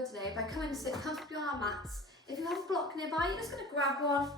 flow today by coming and sit comfortably on our mats. If you have a block nearby, you're just going to grab one,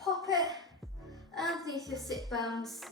pop it underneath your sit bones,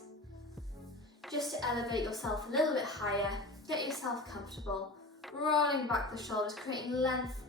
just to elevate yourself a little bit higher, get yourself comfortable, rolling back the shoulders, creating length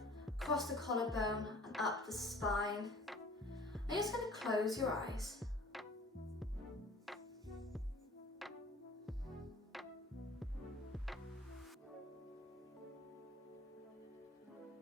across the collarbone and up the spine. And you're just going to close your eyes.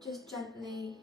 Just gently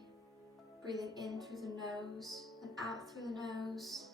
breathing in through the nose and out through the nose.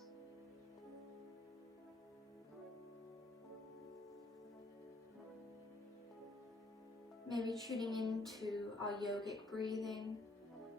Maybe tuning into our yogic breathing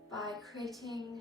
by creating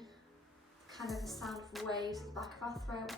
kind of the sound of waves at the back of our throat.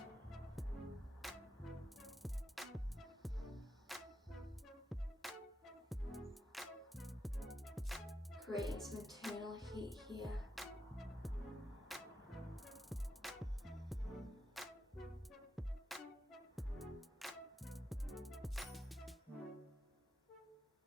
Creating some internal heat here.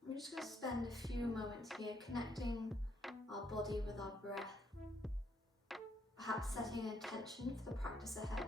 We're just going to spend a few moments here connecting our body with our breath, perhaps setting an intention for the practice ahead.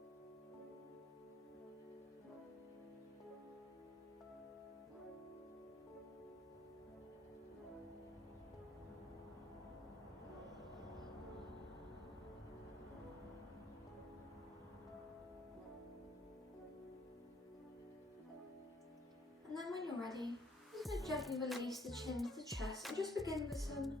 And then when you're ready, just going to gently release the chin to the chest and just begin with some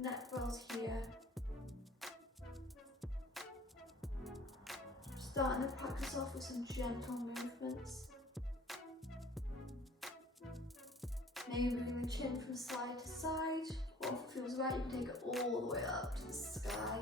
neck rolls here. Starting the practice off with some gentle movements. Maybe moving the chin from side to side, or if it feels right, you can take it all the way up to the sky,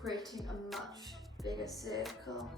creating a much bigger circle.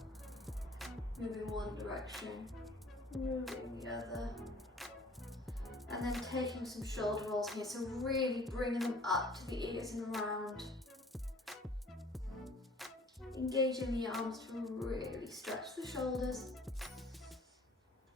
Moving one direction, moving the other, and then taking some shoulder rolls here, so really bringing them up to the ears and round. Engaging the arms to really stretch the shoulders,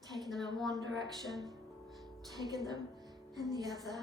taking them in one direction, taking them in the other.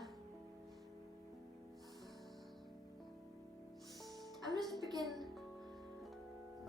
I'm just going to begin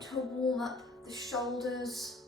to warm up the shoulders,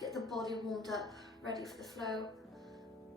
get the body warmed up, ready for the flow.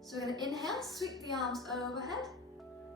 So we're going to inhale, sweep the arms overhead,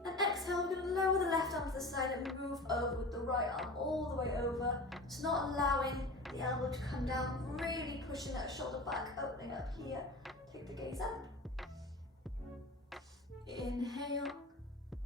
and exhale, we're going to lower the left arm to the side and move over with the right arm all the way over. So not allowing the elbow to come down, really pushing that shoulder back, opening up here. Take the gaze up. Inhale,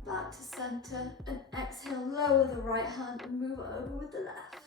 back to center, and exhale, lower the right hand and move over with the left.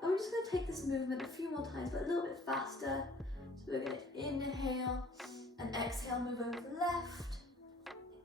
And we're just going to take this movement a few more times, but a little bit faster. So we're going to inhale and exhale, move over to the left.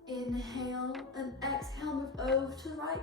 Inhale and exhale, move over to the right.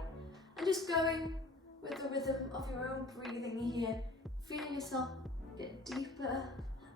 And just going with the rhythm of your own breathing here, feeling yourself get deeper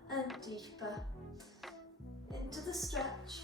and deeper into the stretch.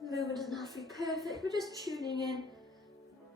The movement doesn't have to be perfect, we're just tuning in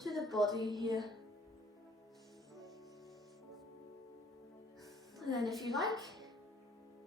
to the body here. And then if you like,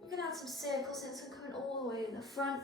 you can add some circles in, so coming all the way in the front,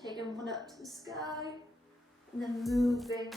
taking one up to the sky, and then moving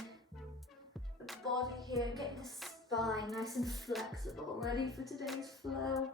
the body here, getting the spine nice and flexible, ready for today's flow.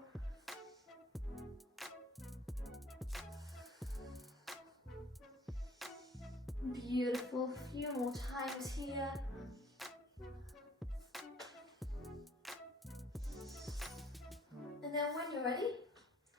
Beautiful, a few more times here. And then when you're ready,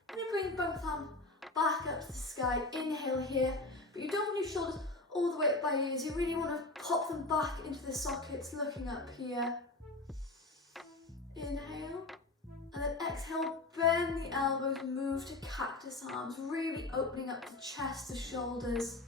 I'm going to bring both arms back up to the sky. Inhale here, but you don't want your shoulders all the way up by your ears. You really want to pop them back into the sockets, looking up here. Inhale, and then exhale, bend the elbows, move to cactus arms, really opening up the chest, the shoulders.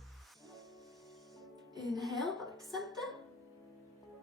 Inhale, back to center,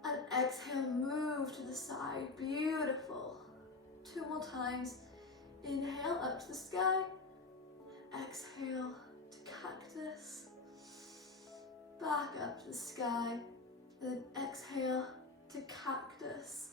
and exhale, move to the side. Beautiful. Two more times. Inhale, up to the sky. Exhale to cactus. back up to the sky, and then exhale to cactus.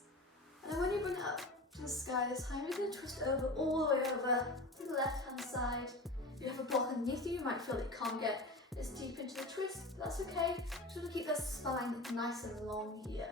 And then when you bring it up to the sky this time, you're going to twist over all the way over to the left hand side. If you have a block underneath you, you might feel that you can't get as deep into the twist. That's okay. Just want to keep that spine nice and long here.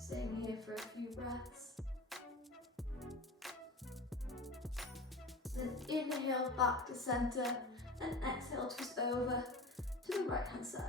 Staying here for a few breaths. Then inhale back to center and exhale, twist over to the right hand side.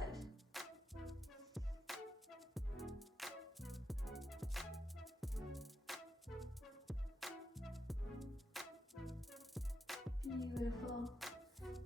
Beautiful.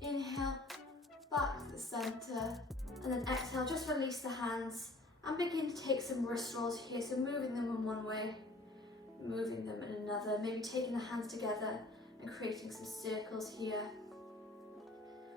Inhale back to the center and then exhale, just release the hands and begin to take some wrist rolls here. So moving them in one way, moving them in another, maybe taking the hands together and creating some circles here.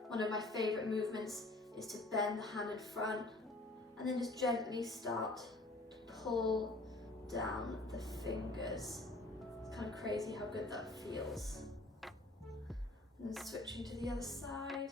One of my favourite movements is to bend the hand in front and then just gently start to pull down the fingers. It's kind of crazy how good that feels. And then switching to the other side.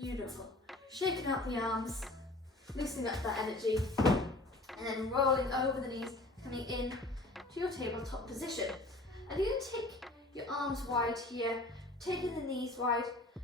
Beautiful. Shaking out the arms, loosening up that energy, and then rolling over the knees, coming in to your tabletop position. And you're going to take your arms wide here, taking the knees wide,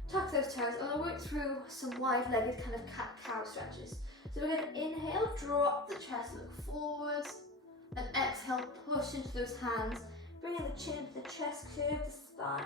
tuck those toes. I'm going to work through some wide-legged kind of cat-cow stretches. So we're going to inhale, drop the chest, look forwards, and exhale, push into those hands, bringing the chin to the chest, curve the spine.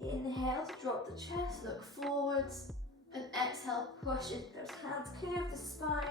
Inhale to drop the chest, look forwards, and exhale, push into those hands, curve the spine.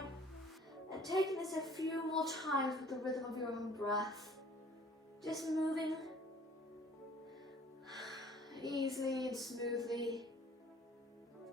And taking this a few more times with the rhythm of your own breath. Just moving easily and smoothly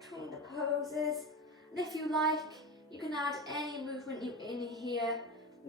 between the poses. And if you like, you can add any movement you in here,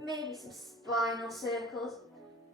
maybe some spinal circles,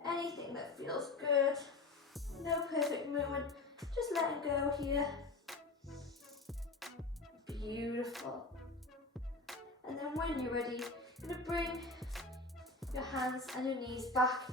anything that feels good. No perfect movement, just letting go here. Beautiful. And then when you're ready, you're going to bring your hands and your knees back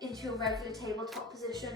into your regular tabletop position.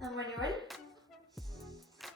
And when you're ready,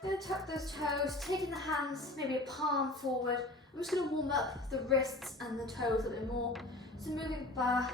I'm going to tuck those toes, taking the hands, maybe a palm forward. I'm just going to warm up the wrists and the toes a bit more. So moving back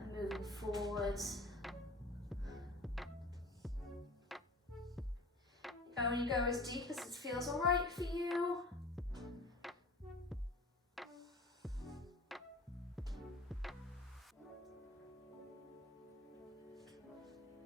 and moving forwards. Only go as deep as it feels alright for you.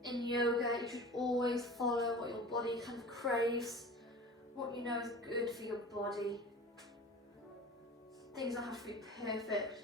In yoga, you should always follow what your body kind of craves, what you know is good for your body. Things don't have to be perfect.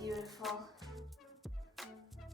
Beautiful.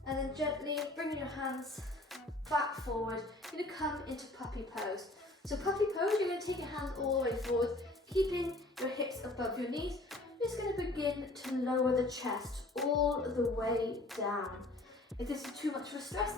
And then gently bringing your hands back forward, you're going to come into puppy pose. So puppy pose, you're going to take your hands all the way forward, keeping your hips above your knees. You're just going to begin to lower the chest all the way down. If this is too much for stress,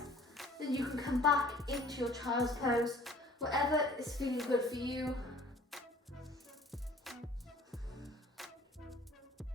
then you can come back into your child's pose, whatever is feeling good for you.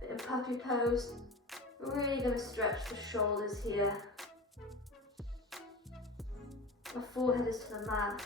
Bit of puppy pose. Really going to stretch the shoulders here. My forehead is to the mat.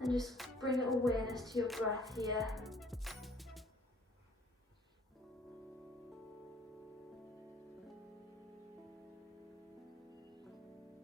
And just bring awareness to your breath here.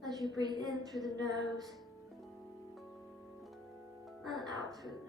As you breathe in through the nose and out through the nose.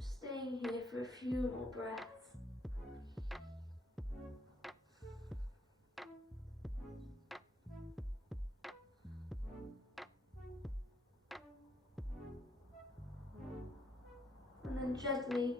Staying here for a few more breaths. And then gently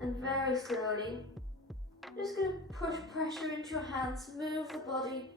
and very slowly, just going to push pressure into your hands, move the body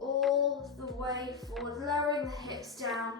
all the way forward, lowering the hips down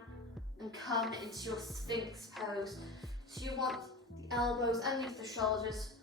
and come into your Sphinx pose. So you want the elbows underneath the shoulders,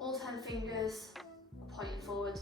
all 10 fingers are pointing forward,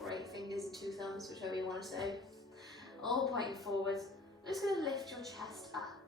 or 8 fingers and 2 thumbs, whichever you want to say, all pointing forward. I'm just going to lift your chest up.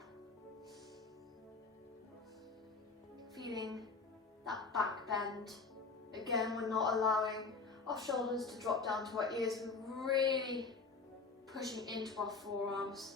Feeling that back bend. Again, we're not allowing our shoulders to drop down to our ears. We're really pushing into our forearms.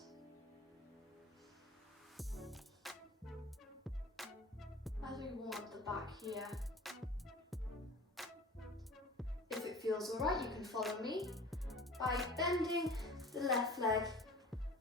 As we warm up the back here. If it feels alright, you can follow me by bending the left leg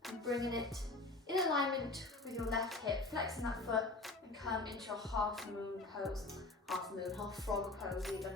and bringing it in alignment with your left hip, flexing that foot and come into your half moon pose. Half moon, half frog pose even.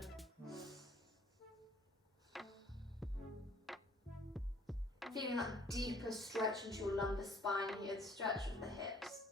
Feeling that deeper stretch into your lumbar spine here, the stretch of the hips.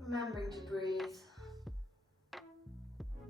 Remembering to breathe.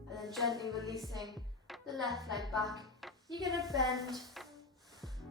And then gently releasing the left leg back. You're going to bend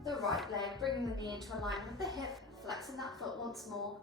the right leg, bringing the knee into alignment with the hip, flexing that foot once more.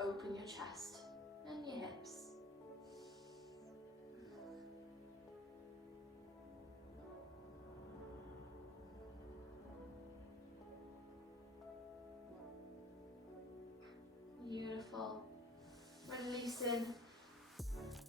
Open your chest and your hips. Beautiful. Releasing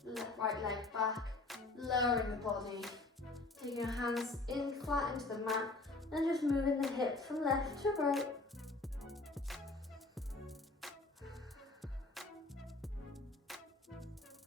the right leg back, lowering the body, taking your hands in flat into the mat and just moving the hips from left to right.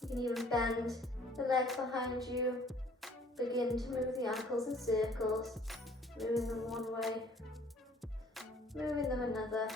You can even bend the legs behind you, begin to move the ankles in circles, moving them one way, moving them another.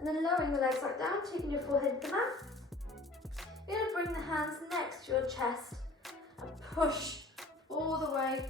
And then lowering the legs right down, taking your forehead to the mat. You're going to bring the hands next to your chest and push all the way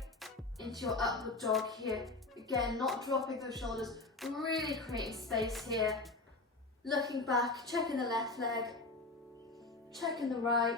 into your upward dog here. Again, not dropping those shoulders, really creating space here. Looking back, checking the left leg, checking the right,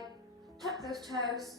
tuck those toes,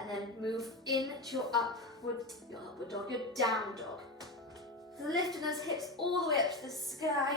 and then move into your upward dog, your down dog. So lifting those hips all the way up to the sky,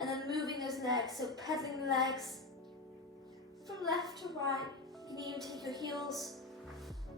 and then moving those legs, so pedaling the legs from left to right. You can even take your heels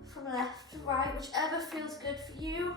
from left to right, whichever feels good for you.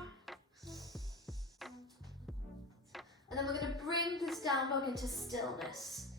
And then we're going to bring this down dog into stillness.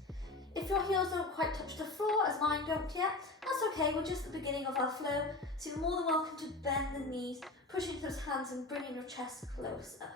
If your heels don't quite touch the floor, as mine don't yet, that's okay, we're just at the beginning of our flow, so you're more than welcome to bend the knees, pushing into those hands and bringing your chest closer.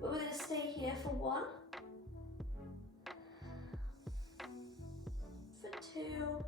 But we're going to stay here for 1, for 2,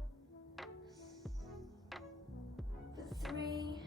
for 3,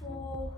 4,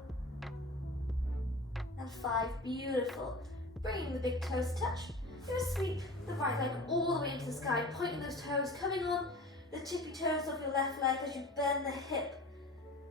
and 5. Beautiful. Bringing the big toes touch. You're going to sweep the right leg all the way into the sky, pointing those toes, coming on the tippy toes of your left leg as you bend the hip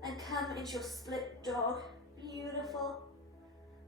and come into your split dog. Beautiful.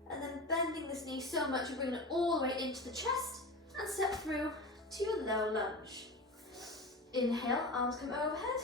And then bending this knee so much you're bringing it all the way into the chest and step through to your low lunge. Inhale, arms come overhead,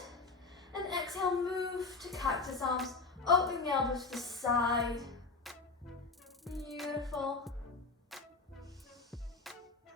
and exhale, move to cactus arms, opening the elbows to the side. Beautiful.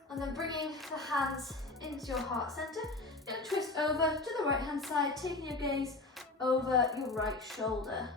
And then bringing the hands into your heart center. You're going to twist over to the right hand side, taking your gaze over your right shoulder.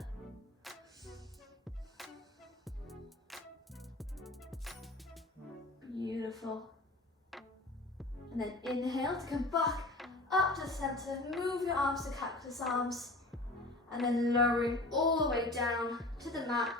Beautiful. And then inhale to come back up to the center, move your arms to cactus arms, and then lowering all the way down to the mat.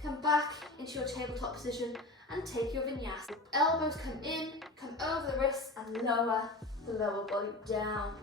Come back into your tabletop position and take your vinyasa. Elbows come in, come over the wrists and lower the lower body down.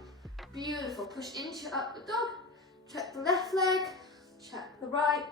Beautiful. Push into your upward dog. Check the left leg, check the right,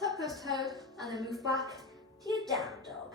tuck those toes, and then move back to your down dog.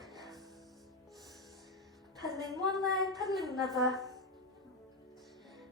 Pedaling one leg, pedaling another.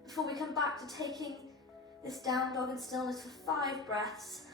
Before we come back to taking this down dog in stillness for 5 breaths.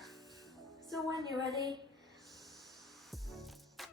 So when you're ready,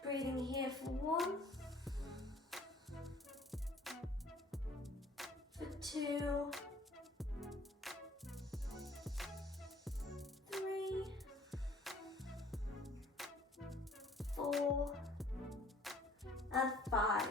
breathing here for 1, for 2, 3, 4 and 5.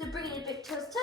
So bringing your big toes touch,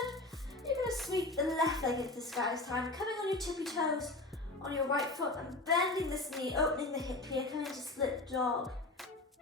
you're going to sweep the left leg into the sky this time, coming on your tippy toes on your right foot and bending this knee, opening the hip here, coming into split dog.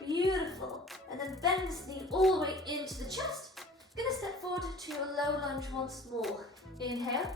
Beautiful. And then bend this knee all the way into the chest. Going to step forward to your low lunge once more. Inhale,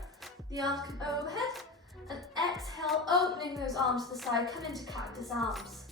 the arms come overhead, and exhale, opening those arms to the side, come into cactus arms.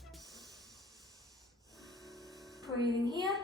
Breathing here,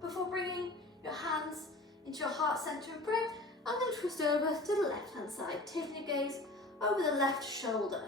before bringing your hands into your heart center and prayer, I'm going to twist over to the left hand side, taking your gaze over the left shoulder.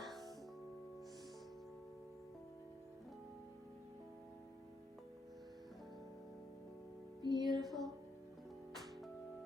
Beautiful.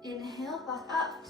Inhale, back up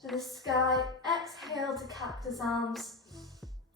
to the sky, exhale to cactus arms,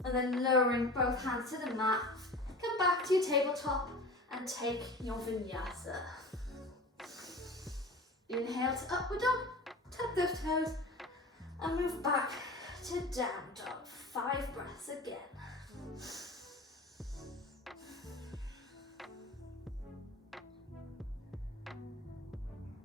and then lowering both hands to the mat, come back to your tabletop and take your vinyasa. Inhale to upward dog, tap those toes, and move back to down dog. 5 breaths again.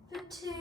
For 2,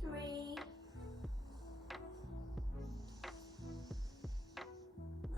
3,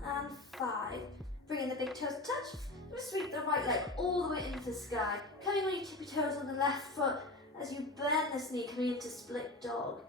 and 5. Bring in the big toes touch. Just sweep the right leg all the way into the sky, coming on your tippy toes on the left foot as you bend this knee, coming into split dog.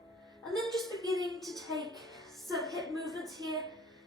And then just beginning to take some hip movements here.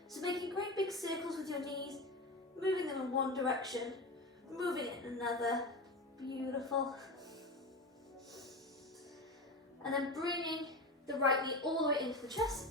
So making great big circles with your knees, moving them in one direction, moving it in another. Beautiful. And then bringing the right knee all the way into the chest.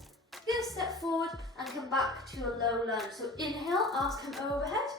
You're going to step forward and come back to a low lunge. So inhale, arms come overhead.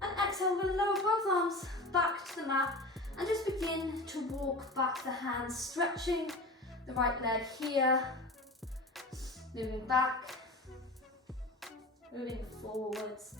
And exhale, we're going to lower both arms back to the mat and just begin to walk back the hands, stretching the right leg here, moving back, moving forwards.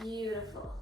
Beautiful.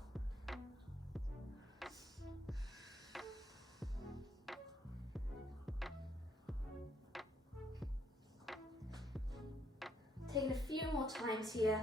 Taking a few more times here.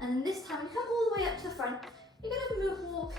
And this time, you come all the way up to the front. You're going to walk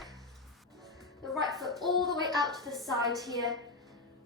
the right foot all the way out to the side here.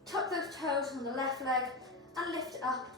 Tuck those toes on the left leg and lift it up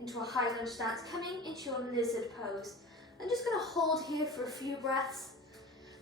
into a high lunge stance, coming into your lizard pose. I'm just going to hold here for a few breaths.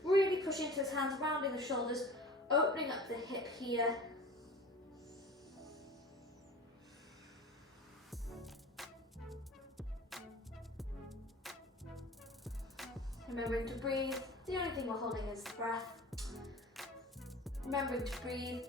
Really pushing into those hands, rounding the shoulders, opening up the hip here. Remembering to breathe. The only thing we're holding is the breath. Remembering to breathe.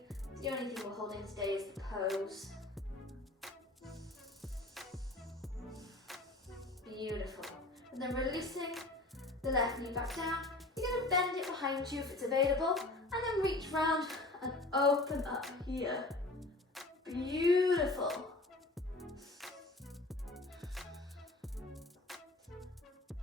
The only thing we're holding today is the pose. Beautiful. And then releasing the left knee back down. You're going to bend it behind you if it's available, and then reach round and open up here. Beautiful.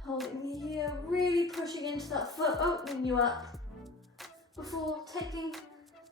Holding here, really pushing into that foot, opening you up before taking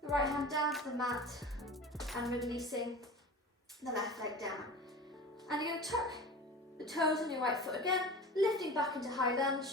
the right hand down to the mat and releasing the left leg down. And you're going to tuck the toes on your right foot again, lifting back into high lunge,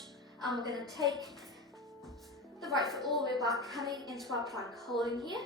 and we're going to take the right foot all the way back, coming into our plank, holding here.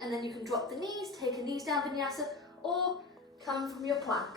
And then you can drop the knees, take a knees down vinyasa, or come from your plank,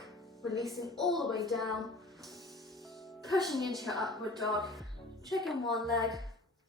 releasing all the way down, pushing into your upward dog, checking one leg,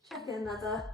checking another,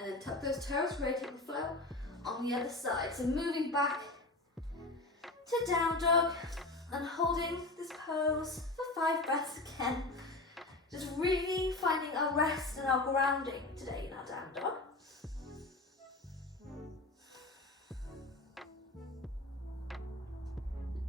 and then tuck those toes, rotate the flow on the other side. So moving back to down dog and holding this pose for 5 breaths again. Just really finding our rest and our grounding today in our down dog.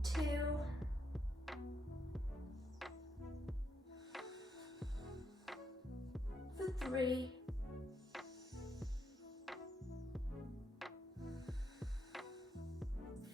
Two. For 3.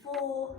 4.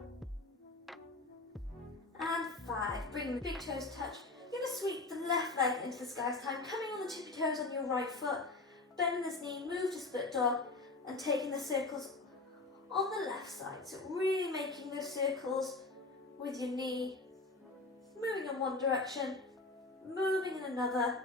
And 5. Bring the big toes touch. You're going to sweep the left leg into the sky this time, coming on the tippy toes on your right foot, bending this knee, move to split dog, and taking the circles on the left side. So really making those circles with your knee, moving in one direction, moving in another,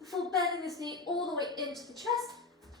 before bending this knee all the way into the chest.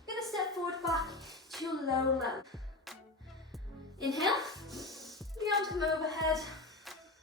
You're going to step forward back to your low lunge. Inhale, the arms come overhead,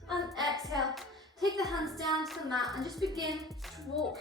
and exhale. Take the hands down to the mat and just begin to walk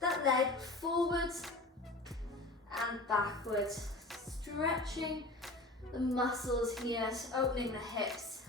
that leg forwards and backwards, stretching the muscles here, opening the hips.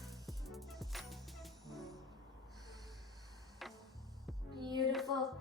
Beautiful.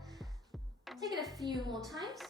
Take it a few more times.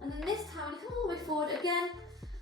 And then this time, when you come all the way forward again,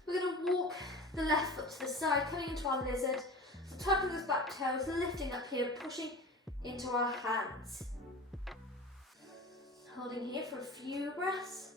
we're going to walk the left foot to the side, coming into our lizard. So tucking those back toes, lifting up here, pushing into our hands. Holding here for a few breaths.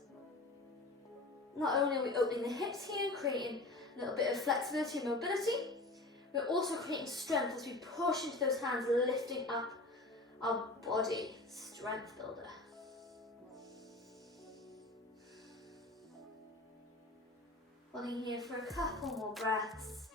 Not only are we opening the hips here, creating a little bit of flexibility and mobility, we're also creating strength as we push into those hands, lifting up our body. Strength builder. Holding here for a couple more breaths.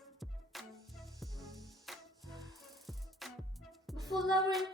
Before lowering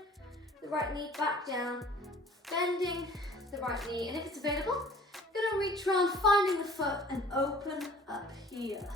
the right knee back down, bending the right knee, and if it's available, you're going to reach around, finding the foot and open up here.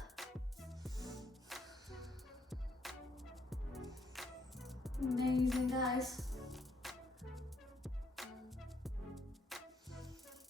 Amazing, guys.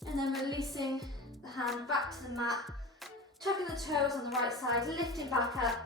And then releasing the hand back to the mat, tucking the toes on the right side, lifting back up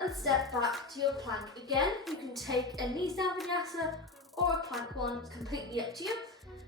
and step back to your plank. Again, you can take a knees down vinyasa or a plank one, it's completely up to you,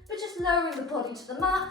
but just lowering the body to the mat.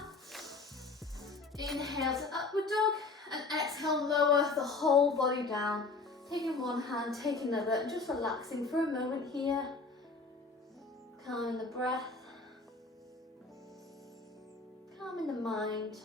Inhale to upward dog and exhale, lower the whole body down. Taking one hand, take another, and just relaxing for a moment here. Calming the breath. Calming the mind.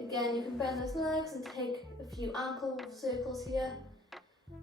Again, you can bend those legs and take a few ankle circles here.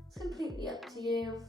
It's completely up to you.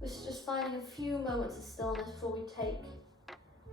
This is just finding a few moments of stillness before we take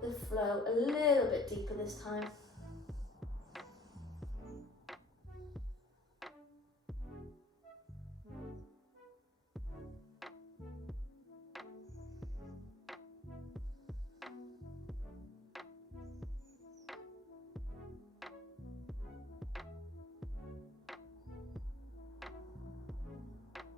the flow a little bit deeper this time.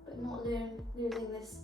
But not losing this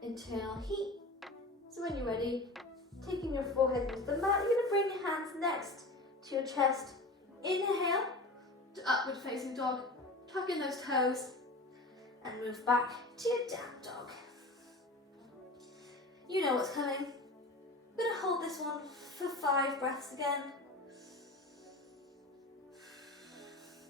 internal heat. So when you're ready, taking your forehead into the mat, you're going to bring your hands next to your chest. Inhale to upward facing dog, tuck in those toes and move back to your down dog. You know what's coming. We're going to hold this one for 5 breaths again.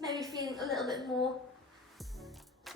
Maybe feeling a little bit more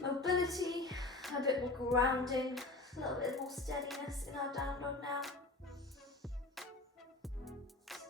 mobility, a bit more grounding, a little bit more steadiness in our down dog now.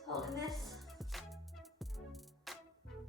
Holding this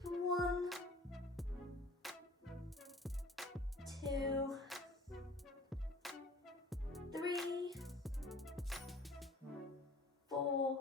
for 1, 2, 3, 4,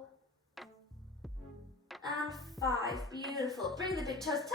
and 5. Beautiful. Bring the big toes touch.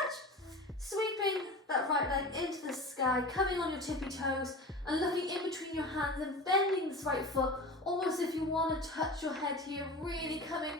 Sweeping that right leg into the sky, coming on your tippy toes and looking in between your hands and bending this right foot, almost if you want to touch your head here, really coming.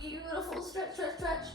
Beautiful, stretch, stretch, stretch.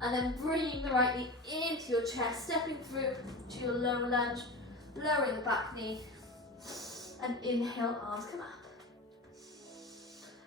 And then bringing the right knee into your chest, stepping through to your low lunge, lowering the back knee, and inhale, arms come up.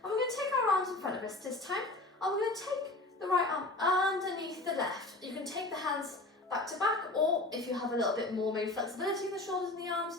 And we're going to take our arms in front of us this time, and we're going to take the right arm underneath the left. You can take the hands back to back, or if you have a little bit more maybe flexibility in the shoulders and the arms,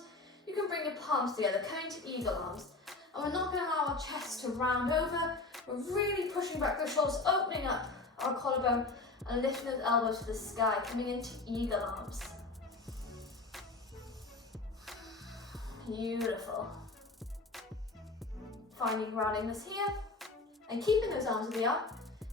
you can bring your palms together, coming to eagle arms. And we're not going to allow our chest to round over. We're really pushing back those shoulders, opening up our collarbone and lifting those elbows to the sky, coming into eagle arms. Beautiful. Finding groundingness here and keeping those arms in the air.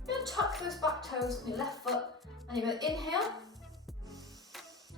You're going to tuck those back toes on your left foot and you're going to inhale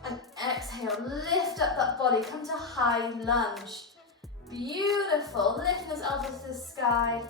and exhale. Lift up that body, come to high lunge. Beautiful. Lifting those elbows to the sky.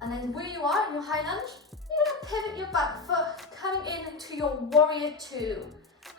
And then where you are in your high lunge, you're going to pivot your back foot, coming in into your warrior 2.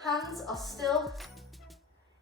Hands are still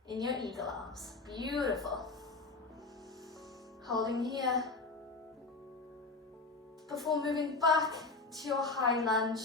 in your eagle arms. Beautiful. Holding here. Before moving back to your high lunge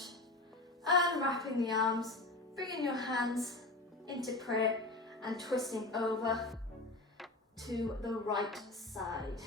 and wrapping the arms, bringing your hands into prayer and twisting over to the right side.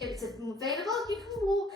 If it's available, you can walk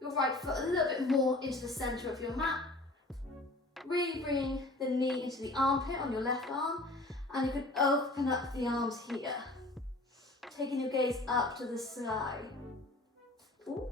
your right foot a little bit more into the center of your mat. Really bring the knee into the armpit on your left arm, and you can open up the arms here. Taking your gaze up to the sky. Ooh.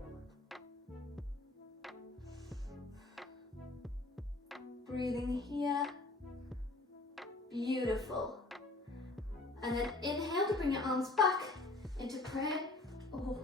Breathing here. Beautiful. And then inhale to bring your arms back into prayer. Ooh.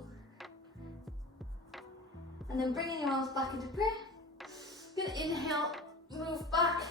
And then bringing your arms back into prayer. Then inhale, move back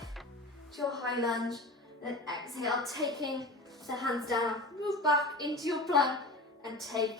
to your high lunge. Then exhale, taking the hands down, move back into your plank and take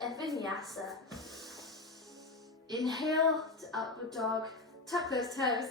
a vinyasa. Inhale to upward dog, tuck those toes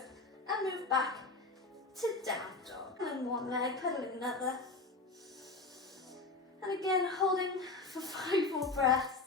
and move back to down dog. Pedaling one leg, pedaling another. And again, holding for 5 more breaths.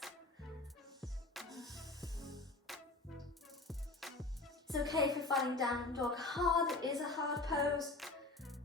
It's okay if you're finding down dog hard. It is a hard pose,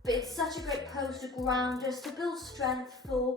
but it's such a great pose to ground us, to build strength for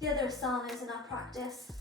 the other asanas in our practice.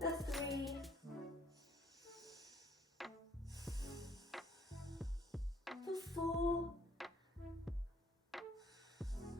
The 3. The 4.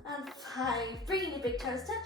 And 5. Bringing your big toes touch.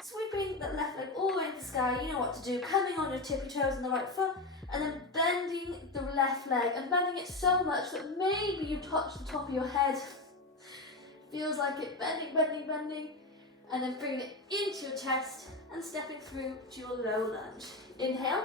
Sweeping that left leg all the way to the sky. You know what to do. Coming on your tippy toes on the right foot. And then bending the left leg. And bending it so much that maybe you touch the top of your head. Feels like it. Bending, bending, bending. And then bringing it into your chest. And stepping through to your low lunge. Inhale.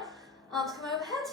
Arms come overhead.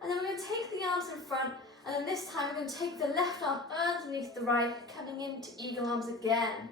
And then we're going to take the arms in front. And then this time we're going to take the left arm underneath the right. Coming into eagle arms again.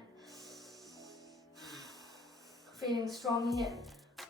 Feeling strong here.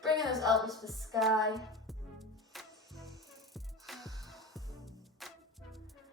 Bringing those elbows to the sky.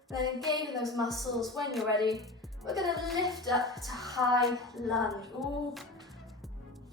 Then engaging those muscles when you're ready. We're going to lift up to high lunge. Ooh.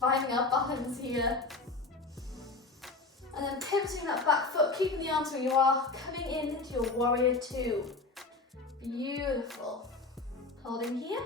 Finding our balance here. And then pivoting that back foot, keeping the arms where you are, coming into your warrior 2. Beautiful. Holding here.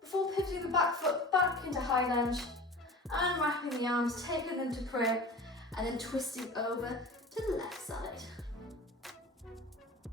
Before pivoting the back foot back into high lunge, and wrapping the arms, taking them to prayer, and then twisting over to the left side.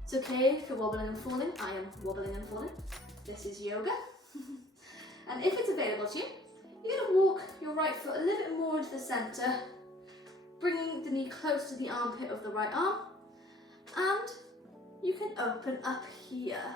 It's okay if you're wobbling and falling. I am wobbling and falling. This is yoga. And if it's available to you, you're going to walk your right foot a little bit more into the center, bringing the knee close to the armpit of the right arm, and you can open up here.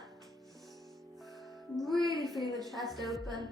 Really feeling the chest open,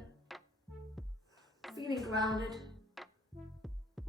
feeling grounded.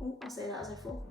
Oh, I'll say that as I fall.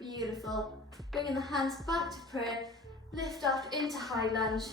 Beautiful. Bringing the hands back to prayer, lift up into high lunge.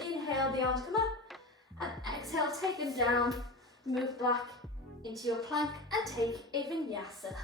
Inhale, the arms come up, and exhale, take them down, move back into your plank and take a vinyasa.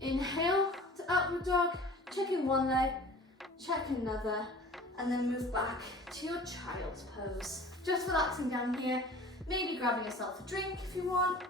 Inhale to upward dog, check in one leg, check another, and then move back to your child's pose. Just relaxing down here, maybe grabbing yourself a drink if you want,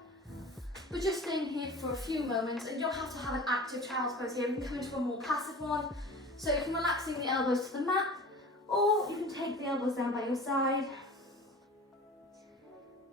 but just staying here for a few moments. And you don't have to have an active child's pose here, you can come into a more passive one. So you can relaxing the elbows to the mat, or you can take the elbows down by your side.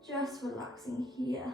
Just relaxing here.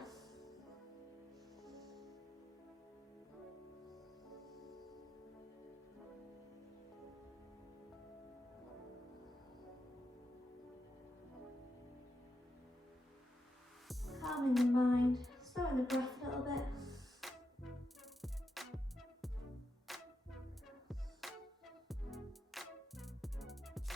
Calming the mind, slowing the breath a little bit.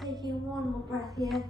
taking one more breath here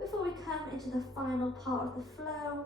before we come into the final part of the flow.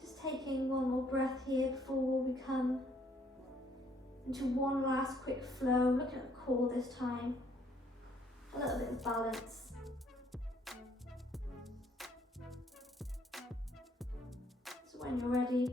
Just taking one more breath here before we come into one last quick flow, looking at the core this time. A little bit of balance. So when you're ready,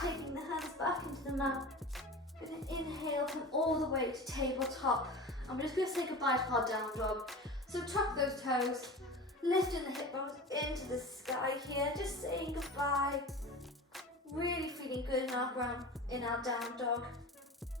taking the hands back into the mat, we're going to inhale, come all the way to tabletop. And we're just going to say goodbye to our down dog. So tuck those toes, lifting the hip bones into the sky here, just saying goodbye. Really feeling good in our ground, in our down dog.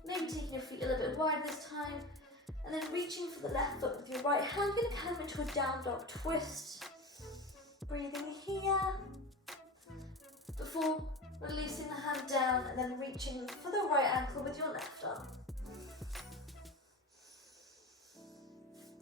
Maybe taking your feet a little bit wide this time, and then reaching for the left foot with your right hand. You're going to come into a down dog twist. Breathing here, before releasing the hand down, and then reaching for the right ankle with your left arm.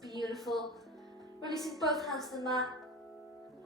Beautiful. Releasing both hands to the mat,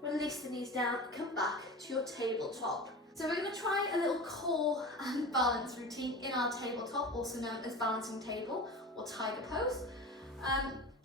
release the knees down, come back to your tabletop. So we're going to try a little core and balance routine in our tabletop, also known as balancing table or tiger pose.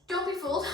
Don't be fooled,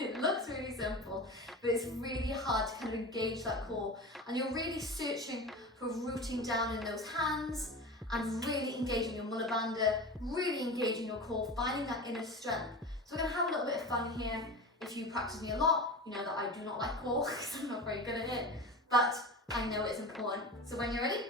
it looks really simple, but it's really hard to kind of engage that core, and you're really searching for rooting down in those hands and really engaging your mulla bandha, really engaging your core, finding that inner strength. So we're going to have a little bit of fun here. If you practice me a lot, you know that I do not like core because I'm not very good at it, but I know it's important. So when you're ready,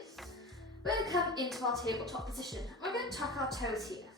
we're going to come into our tabletop position. We're going to tuck our toes here.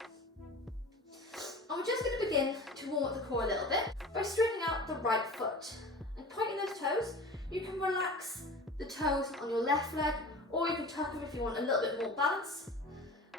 And we're just going to begin to warm up the core a little bit by straightening out the right foot. And pointing those toes, you can relax the toes on your left leg, or you can tuck them if you want a little bit more balance.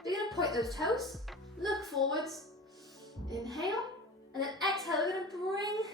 We're going to point those toes, look forwards, inhale, and then exhale. We're going to bring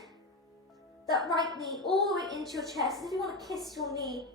that right knee all the way into your chest. And if you want to kiss your knee,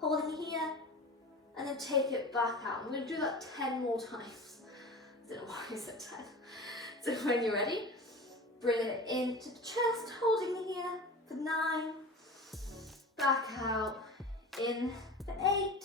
holding here, and then take it back out. We're going to do that 10 more times. I don't know why I said 10. So when you're ready, bring it into the chest, holding here for 9, back out, in for 8,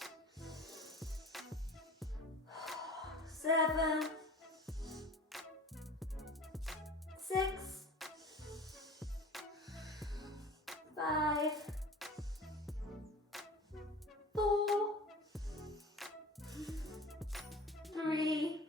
7, 6, 5, 4, 3,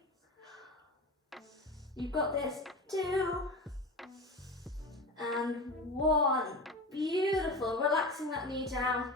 you've got this, 2, and 1. Beautiful. Relaxing that knee down,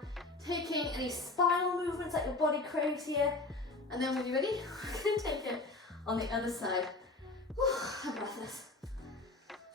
taking any spinal movements that your body craves here, and then when you're ready, we're going to take it on the other side. Whew, I'm breathless.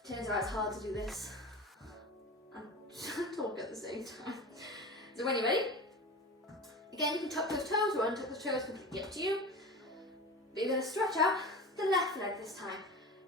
Turns out it's hard to do this and talk at the same time. So when you're ready, again, you can tuck those toes or untuck those toes, completely up to you. But you're going to stretch out the left leg this time.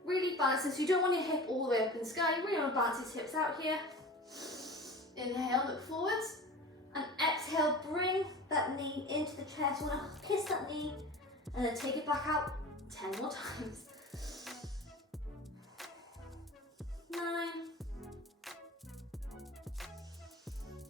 Really balance this. You don't want your hip all the way up in the sky. You really want to balance these hips out here. Inhale, look forwards. And exhale, bring that knee into the chest. You want to kiss that knee and then take it back out 10 more times. 9,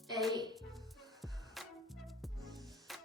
8,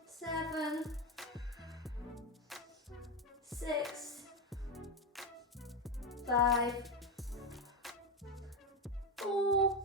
7, 6, 5, 4,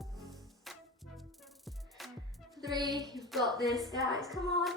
3, you've got this, guys, come on,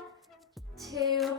2,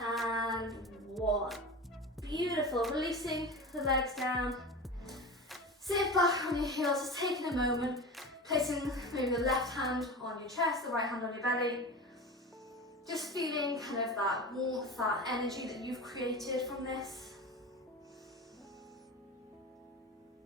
and 1. Beautiful. Releasing the legs down, sit back on your heels, just taking a moment, placing maybe the left hand on your chest, the right hand on your belly, just feeling kind of that warmth, that energy that you've created from this.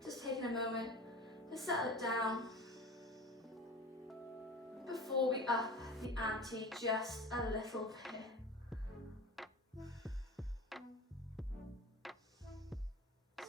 Just taking a moment to settle it down before we up the ante just a little bit.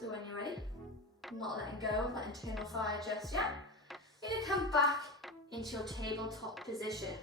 So when you're ready, not letting go of that internal fire just yet, you're going to come back into your tabletop position.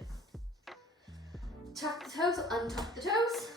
Tuck the toes or untuck the toes,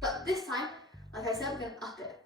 but this time, like I said, we're going to up it.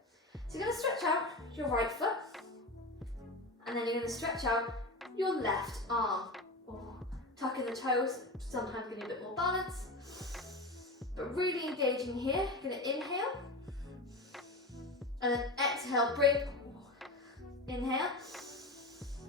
So you're going to stretch out your right foot, and then you're going to stretch out your left arm, or tucking the toes, sometimes getting a bit more balance. But really engaging here. Gonna inhale. And then exhale, bring, inhale.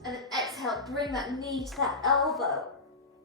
And then exhale, bring that knee to that elbow.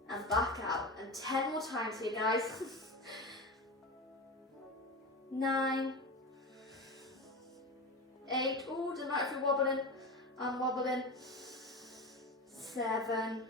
And back out. And 10 more times here, guys. 9, 8, oh, doesn't matter if you're wobbling, I'm wobbling. 7,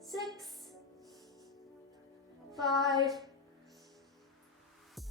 6, 5,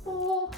4,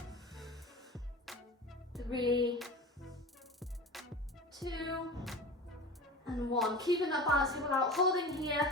3, 2, and 1. Keeping that balance without holding here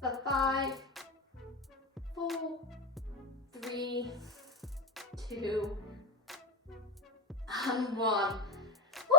for 5, 4, 3, 2, and 1. Woo!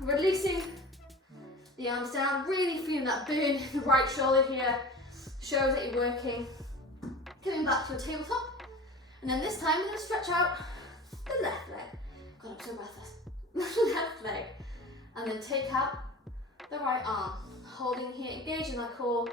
Releasing the arms down, really feeling that burn in the right shoulder here. Shows that you're working. Coming back to your tabletop. And then this time we're going to stretch out the left leg. God, I'm so breathless. Left leg. And then take out the right arm. Holding here, engaging that core.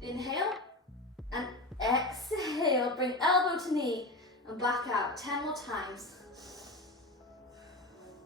Inhale. And exhale. Bring elbow to knee. And back out. 10 more times.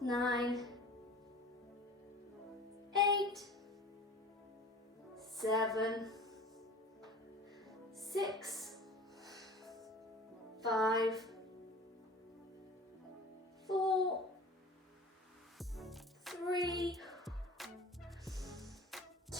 9, 8, 7, 6, 5, 4, 3,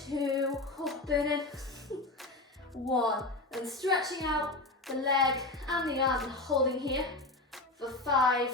2, oh, burning, 1. And stretching out the leg and the arm and holding here for 5,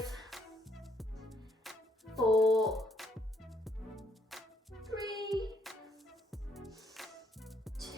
4, 3,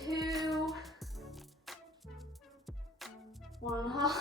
2, 1.5,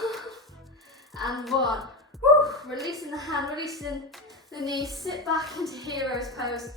and 1. Woo! Releasing the hand, releasing the knees. Sit back into hero's pose.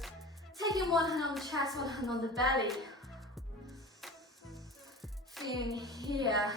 Taking one hand on the chest, one hand on the belly. Feeling here.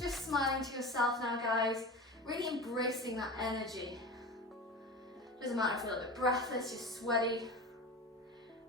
Just smiling to yourself now, guys. Really embracing that energy. Doesn't matter if you're a little bit breathless, you're sweaty.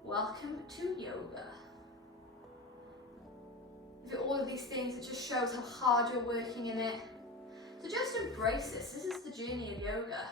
Welcome to yoga. If you're all of these things, it just shows how hard you're working in it. So just embrace this. This is the journey of yoga.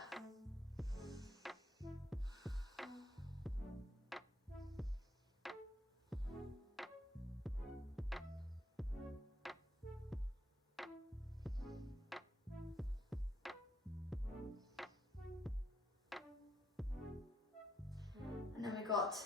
And then we got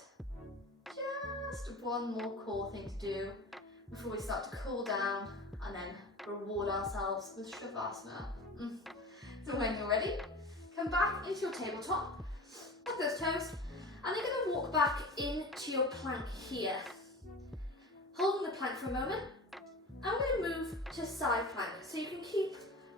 just one more core thing to do before we start to cool down and then reward ourselves with Shavasana. So when you're ready, come back into your tabletop, tuck those toes, and you're going to walk back into your plank here. Holding the plank for a moment, and we're going to move to side plank. So you can keep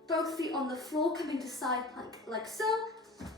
both feet on the floor, coming to side plank like so,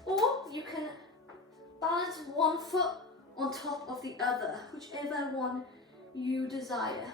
or you can balance one foot on top of the other, whichever one you desire.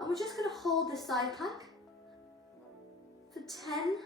And we're just going to hold this side plank for 10,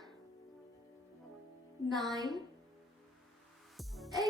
9, 8,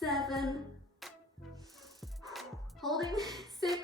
7, holding 6,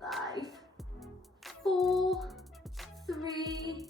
5, 4, 3,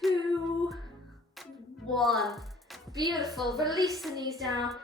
2, 1. Beautiful. Release the knees down.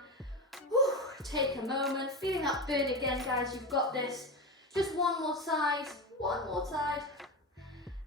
Whew. Take a moment. Feeling that burn again, guys. You've got this. Just one more side. One more side.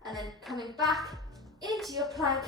And then coming back into your plank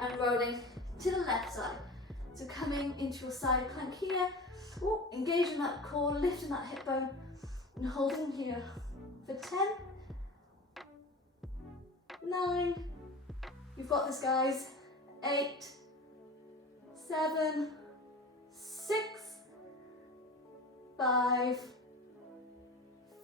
and rolling to the left side. So coming into your side plank here. Ooh, engaging that core, lifting that hip bone, and holding here for 10, 9. You've got this, guys. 8, 7, 6, 5,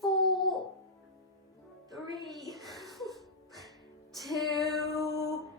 4, 3, 2,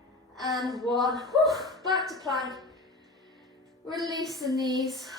and 1. Whew. Back to plank. Release the knees.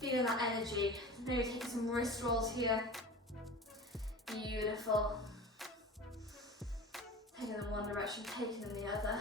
Feeling that energy. Maybe take some wrist rolls here. Beautiful. Taking them one direction, taking them the other.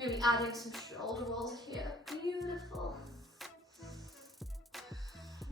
Maybe adding some shoulder rolls here. Beautiful.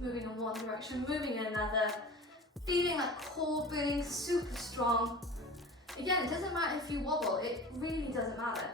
Moving in one direction, moving in another. Feeling that core being super strong. Again, it doesn't matter if you wobble, it really doesn't matter.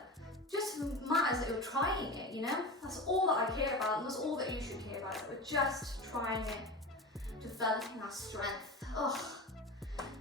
Just matters that you're trying it, you know? That's all that I care about, and that's all that you should care about, that we're just trying it, developing our strength. Ugh.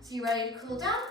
So you ready to cool down?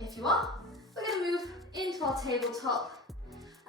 If you are, we're gonna move into our tabletop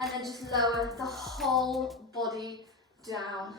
and then just lower the whole body down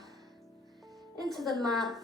into the mat,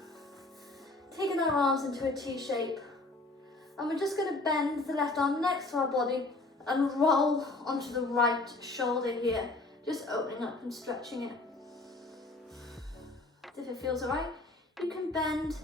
taking our arms into a T shape. And we're just gonna bend the left arm next to our body and roll onto the right shoulder here, just opening up and stretching it. If it feels alright, you can bend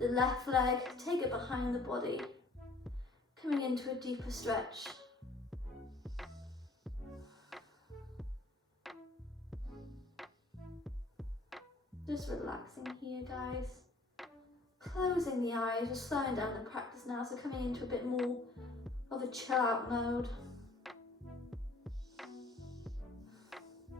the left leg, take it behind the body, coming into a deeper stretch. Just relaxing here, guys. Closing the eyes, just slowing down the practice now, so coming into a bit more of a chill out mode.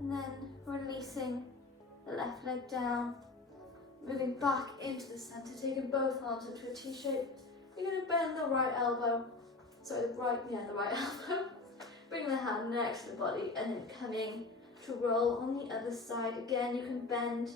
And then releasing the left leg down, moving back into the center, taking both arms into a T shape. You're going to bend the right elbow, the right elbow. Bring the hand next to the body and then coming to roll on the other side. Again, you can bend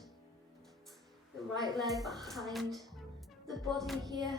the right leg behind the body here.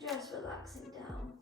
Just relaxing down.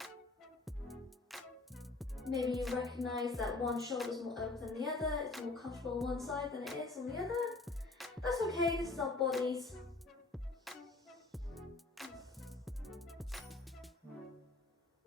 Maybe you recognize that one shoulder is more open than the other, it's more comfortable on one side than it is on the other. That's okay, this is our bodies.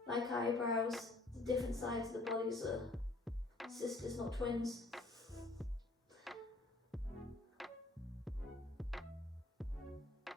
Like eyebrows, the different sides of the bodies are sisters, not twins.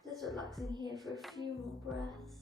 Just relaxing here for a few more breaths.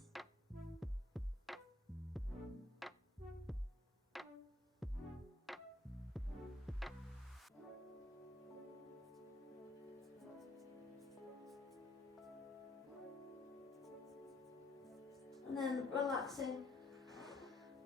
And then relaxing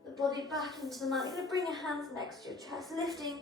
the body back into the mat. You're going to bring your hands next to your chest, lifting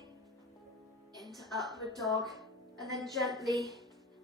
into upward dog, and then gently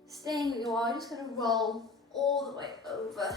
staying where you are. You're just going to roll all the way over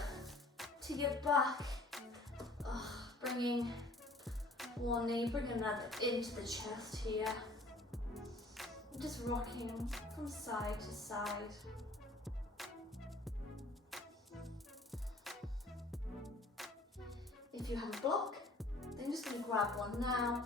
to your back. Bringing one knee, bring another into the chest here. And just rocking from side to side. If you have a block, then I'm just going to grab one now.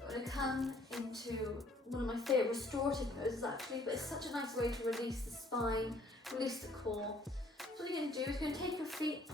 I'm going to come into one of my favourite restorative poses actually, but it's such a nice way to release the spine, release the core. So what you're going to do is you're going to take your feet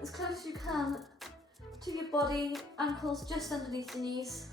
as close as you can to your body, ankles just underneath the knees.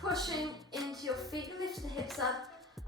Pushing into your feet, lift the hips up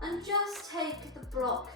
and just take the block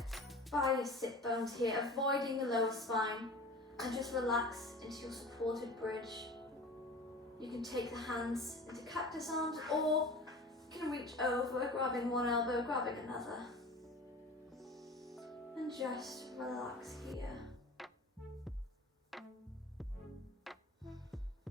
by your sit bones here, avoiding the lower spine. And just relax into your supported bridge. You can take the hands into cactus arms, or you can reach over, grabbing one elbow, grabbing another. And just relax here.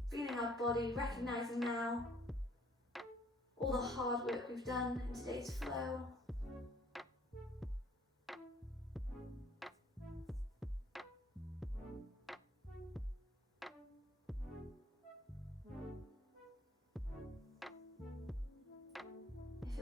Feeling our body, recognizing now all the hard work we've done in today's flow.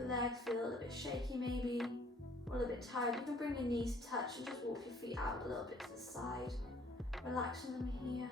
Legs feel a little bit shaky maybe, or a little bit tired, you can bring your knees touch and just walk your feet out a little bit to the side, relaxing them here.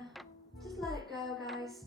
Just let it go, guys.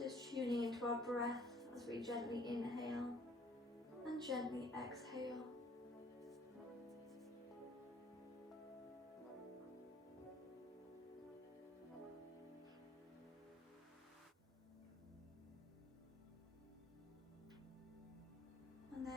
Just tuning into our breath as we gently inhale and gently exhale.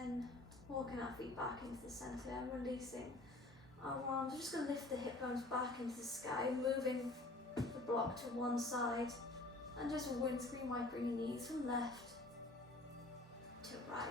then walking our feet back into the centre and releasing our arms. We're just going to lift the hip bones back into the sky, moving the block to one side, and just windscreen wiping your knees from left to right.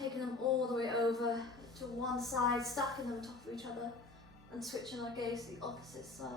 Taking them all the way over to one side, stacking them on top of each other, and switching our gaze to the opposite side.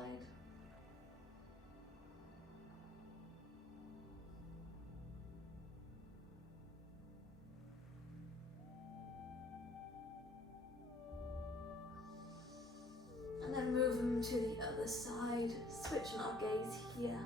And then move them to the other side, switching our gaze here.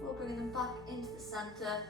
Before bringing them back into the centre,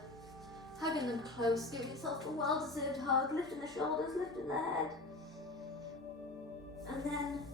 hugging them close, giving yourself a well-deserved hug, lifting the shoulders, lifting the head. And then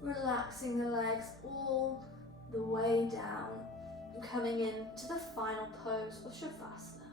relaxing the legs all the way down and coming into the final pose of Shavasana.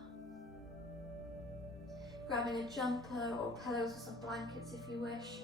Grabbing a jumper or pillows or some blankets if you wish.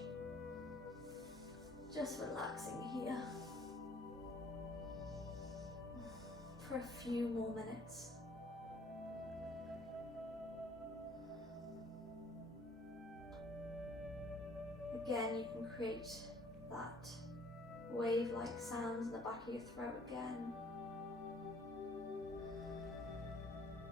Just relaxing here for a few more minutes. Again, you can create that wave-like sounds in the back of your throat again.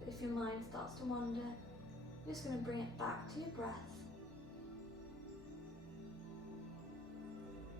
But if your mind starts to wander, you're just going to bring it back to your breath.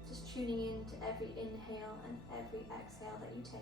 Just tuning in to every inhale and every exhale that you take.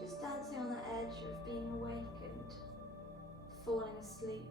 Just dancing on the edge of being awake and falling asleep.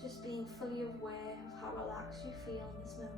Just being fully aware of how relaxed you feel in this moment.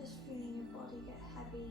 Just feeling your body get heavy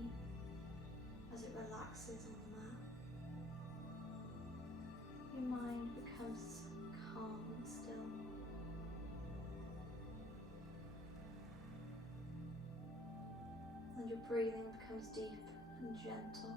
as it relaxes on the mat. Your mind becomes calm and still. And your breathing becomes deep and gentle.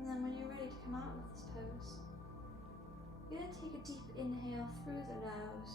And then when you're ready to come out of this pose, you're going to take a deep inhale through the nose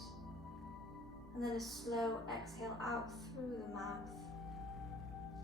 and then a slow exhale out through the mouth.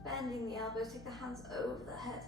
Bending the elbows, take the hands over the head.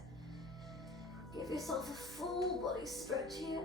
Give yourself a full body stretch here.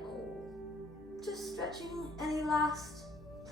Just stretching any last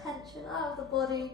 tension out of the body.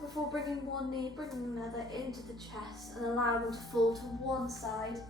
Before bringing one knee, bringing another into the chest and allow them to fall to one side.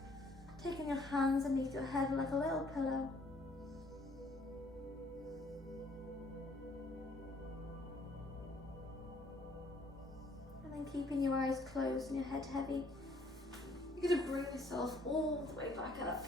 Taking your hands underneath your head like a little pillow. breathing, keeping your eyes closed and your head heavy. You're going to bring yourself all the way back up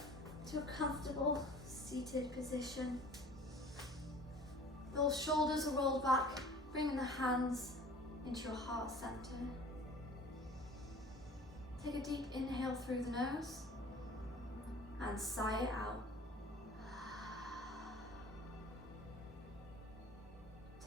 to a comfortable seated position. Your shoulders are rolled back, bringing the hands into your heart center. Take a deep inhale through the nose and sigh it out.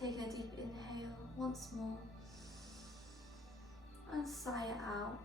Taking a deep inhale once more and sigh it out.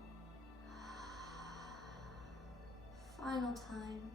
Final time,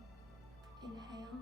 inhale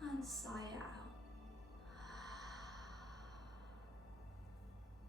and sigh it out.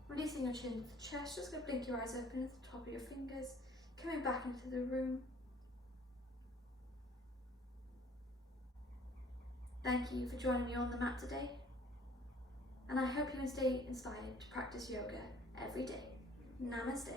Releasing your chin to the chest, just going to blink your eyes open at the top of your fingers, coming back into the room. Thank you for joining me on the mat today, and I hope you stay inspired to practice yoga every day. Namaste.